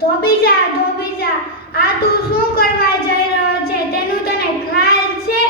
ધોબીજા આ તું શું કરવા જઈ રહ્યો છે તેનું તને ખ્યાલ છે?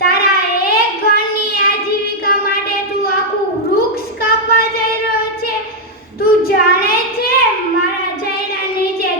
તારા એક ઘરની આજીવિકા માટે તું આખું વૃક્ષ કાપવા જઈ રહ્યો છે? તું જાણે છે મારા છાંયડા નીચે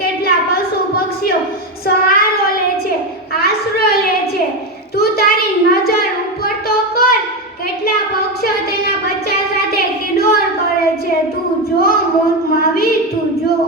કેટલા પશુ પક્ષીઓ સહારો લે છે, આશરો લે છે? તું તારી નજર ઉપર તો કર, કેટલા પક્ષીઓ તેના બચ્ચા સાથે કિડોર કરે છે. તું જો મૂર્ખ માવી, તું જો.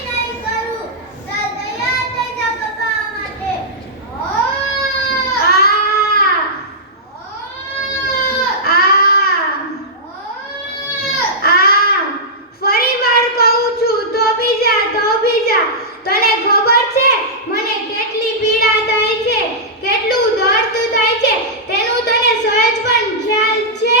તને ખબર છે મને કેટલી પીડા થાય છે, કેટલું દર્દ થાય છે, તેનું તને સહેજ પણ ખ્યાલ છે?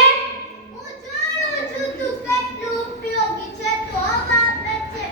હું જાણું છું તું કેટલું ઉપયોગી છે, તું હવા આપે છે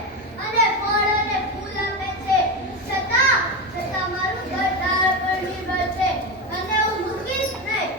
અને ફળ અને ફૂલ આપે છે, છતાં મારું ઘર તારા પર નિર્ભર છે અને હું મૂકીશ નહીં.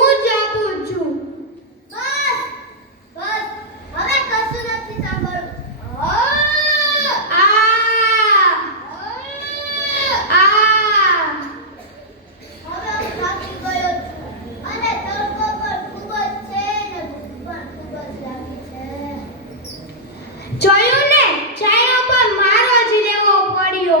જોયું ને, ચાયનો પર મારો જ લેવો પડ્યો.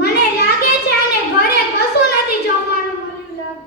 મને લાગે છે આને ઘરે કશું નથી જમવાનું મળ્યું.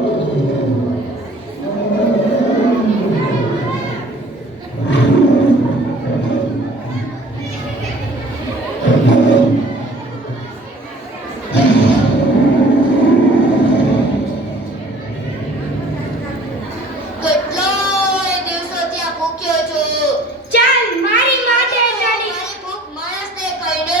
કેટલાય દિવસોથી આ ભૂખ્યો છું. ચાલ મારી માથે ચડી. મારી ભૂખ માણસને કહીને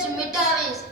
જ મિટાવીશ.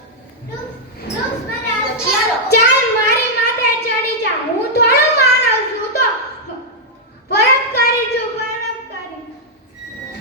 ચાલ મારી માથે ચડી જા. હું થોડો માણસ છું, તો પરોપકારી છું, પરોપકારી.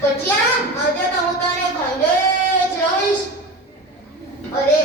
ભજીયા, આજે તો હું તને કહીને જ રહીશ. અરે